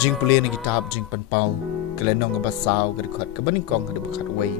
jing pulih na kitab jing panpau kelenong ke basau ke dekat ke beningkong ke dekat wei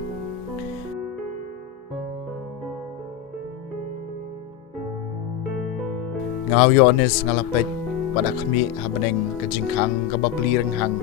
ngau yones ngalapet pada kami habeneng ke jingkang ke bapli renghang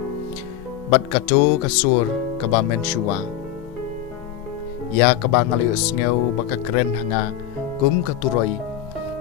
bat kato kasur ke bamen shua ya ke bangaliu sngeu baka keren hanga kum katuroi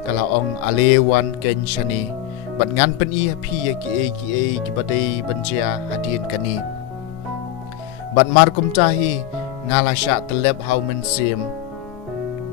kalaong alewan ken shani bat ngan pen i happy ki badai banjia hadin kani bat markum tahi ngala sha teleb hau men sim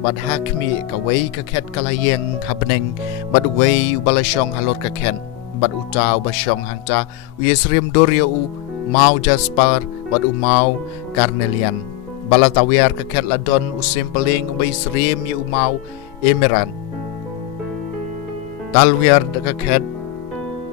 bat hakmi ka wei ka khet kala yeng khabneng bat wei ubalashong halor ka khen bat utau bashong hangta uyesrim dorio u mau jaspar bat u mau carnelian balatawiar ka khet ladon u simpeling u srim ye u mau emeran talwiar ka khet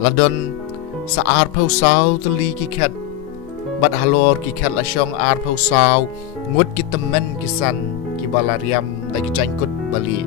ladon sa ar phau sau tli ki khet bat halor ki khet la shong ar phau sau ngut ki temen kisan ki balariam lagi jangkut bali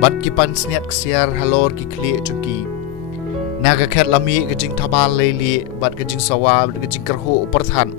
bat ki pan sniat ksiar halor ki kli chunki naga khet lami ke jing thabal leili bat ke jing sawa bat ke jing kerho uparthan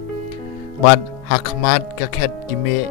bat hakmat ka khet ki me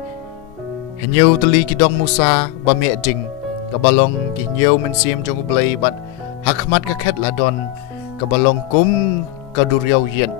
henyau tli ki dong musa ba me jing ka balong ki nyau men sim jong blai bat hakmat ka khet ladon ka balong kum ka duryau yen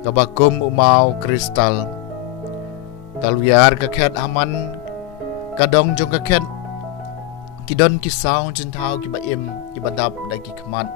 ka ba kum umau kristal talwiar ka khet aman kadong jong ka khet kidon ki saung jin thau ki ba im ki badap da ki khmat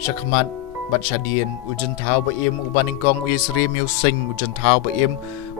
shakmat bat shadien ujin thau ba im ubaning kong isrim yu sing ujin thau ba im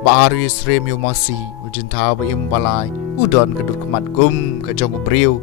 ba aru isrim yu masi ujin thau ba im balai udon ka dur khmat kum ka jong ubriu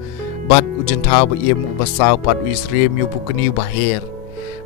bat ujin thau ba im ubasau pat isrim yu bukni baher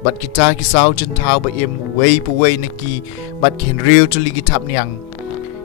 bat kita ki sau jin thau ba im wei pu wei neki bat kin riu tu ligi tap niang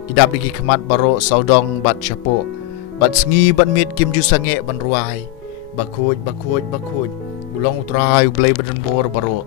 kidap lagi khmat baro saudong bat chapo bat sngi bat mit kim ju sange ban ruai bakuj ulong utrai ublai badan bor baro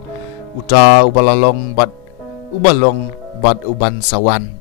uta ubalalong bat uban sawan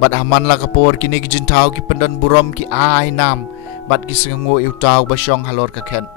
bat aman la kapor kini ki jintau ki pendan burom ki ai nam bat ki sengo utau basyong halor ka khen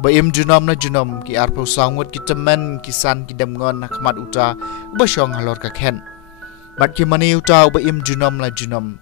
ubaim junom na junom ki arpo sangut ki temen kisan ki demngon na khmat uta basyong halor ka khen bat ki mani utau ubaim junom la junom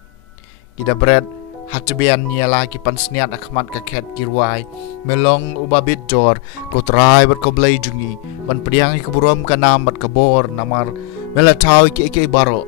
ki da bread hatbian nyala ki pansniat akhmat ka khet kirwai melong ubabit jor kotrai bat koblai jungi ban priang ki burom kanam bat kabor namar melatau ki baro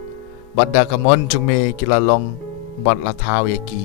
bat da kamon jungme ki lalong bat latau ki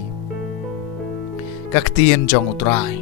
kaktien jong utrai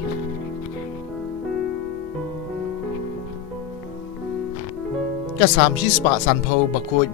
ka samsi spa san phau bakuj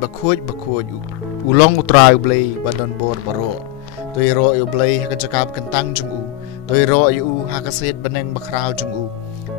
ulong utrai blai badon bor baro toiro yu blai ha jakap kentang jungu toiro yu ha kaset beneng bakrau jungu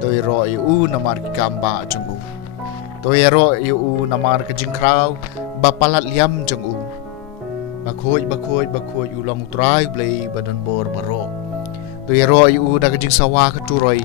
toiro yu namar ki kamba jungu toiro yu namar ka jingkrau bapalat liam jungu bakhoj ulong utrai blai badan bor baro toiro yu da ka jing sawa ka turoi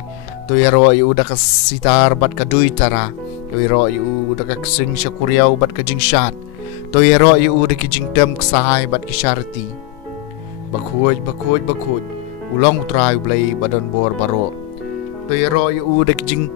toiro yu da ka sitar bat ka duitara toiro yu da ka sing syakuriau bat ka jing shat toiro yu da ki jing tem ksai bat ki sharti bakhoj ulong utrai blai badan bor baro toiro yu dak jing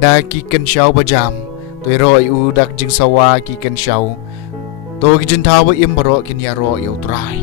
da ki ken shau bajam toiro yu dak jing sawa ki ken shau to ki jin thaw im baro kin ya ro yu utrai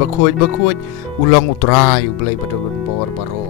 bakhoj ulong utrai blai badan bor baro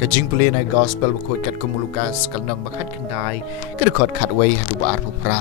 ka jing pule na gospel bakhoj kat kumulukas kalnang bakhat kendai ka record khat wei hadu bar pra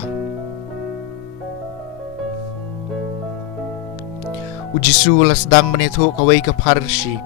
Ujisu la sedang menetho kawai ke Parsi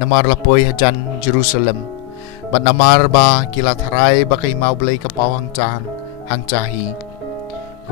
namar lapoi hajan Jerusalem bat namar ba kila tharai ba kai mau blai ka pawang chan hang cahi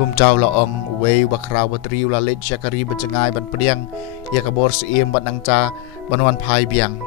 hum chau la ong wei ba kraw batri la lech jakari ba jangai ban priang ya ka bor siem bat nang cha banwan phai biang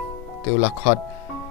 teu la khot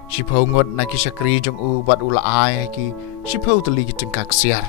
shipho ngot na ki sakri jong u bat ula ai ki shipho tli ki tengkak siar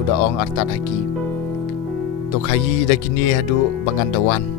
uda ong artat haki to khayi da kini hadu bangandawan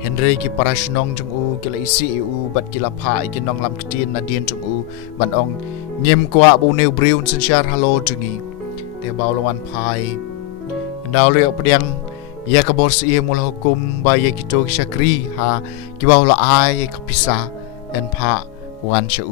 Henry ki parashnong jung u kila isi u bat kila pha ki nong lam ktin na dien jung u ban ong ngem kwa bu neu briun sensyar halo jungi te baulawan phai ndaw le pediang ya ka bor si mul hukum ba ye ki to sakri ha ki baula ai ka pisa en pha wan shu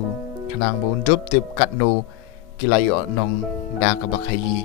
kanang bundup tip katno kilayo nong da kabakhayi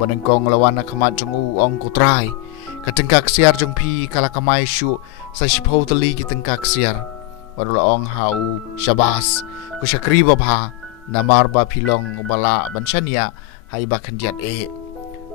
banang kong lawan na kamat jong ong kutray katengkak siar jong pi kala kamay shu sa shipho tali kitengkak siar barula ong hau shabas ku syakri babha namar ba pilong bala banchania hai ba khandiat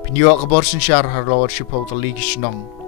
pinyo kabor sinsyar harlo shipho tali kishnong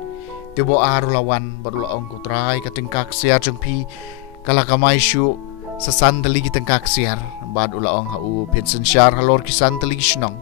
tibo arulawan barula ong kutray katengkak siar jong pi kala kamay shu sa sandali kitengkak siar bad ula ong hau pensen syar halor kisan tali kishnong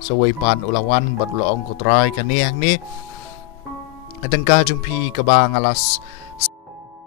so way pan ulawan bad ula ong kutray kanihang ni atengka jong pi kabang alas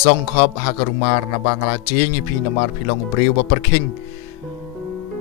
songkhop hakarumar na bangala jing pi namar pilong breu ba perking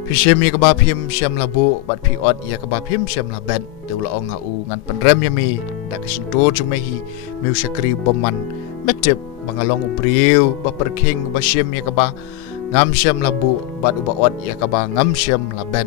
pishem ya kaba phim shem labu bat pi ot ya kaba phim shem la ben de ula ong hau ngan penrem yami da kisinto jume hi meu syakri boman metep bangalong breu ba perking ba shem ya kaba ngam shem labu bat uba ot ya kaba ngam shem la ben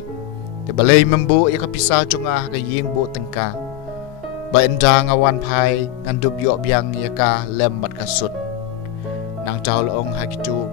de balai membu ya kapisa chunga ka ying bo tengka ba endang awan phai ngandup yo biang ya ka lem bat kasut nang taul ong hakitu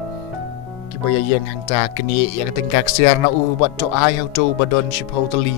kibaya yeng hang ta kini ya tengkak siar na u bat to ai hau to badon shipho tali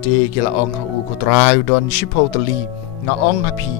de kila ong hu ko trai don shipho tali nga ong hapi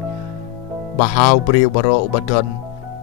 bahau bre baro badon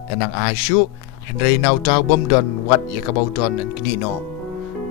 enang asyu henry nau tau bom don wat ya ka bau don en kini no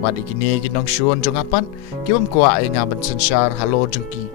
mat ikini kinong shun jong apan kibam ko ai nga ban sensyar halo jengki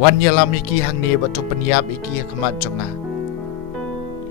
wan yalam iki hang ne bat to peniap iki kamat jonga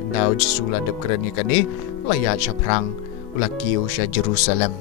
endau jisula dep keren ikani layat syaprang ulakiu sya Jerusalem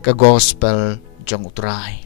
ke gospel jong utrai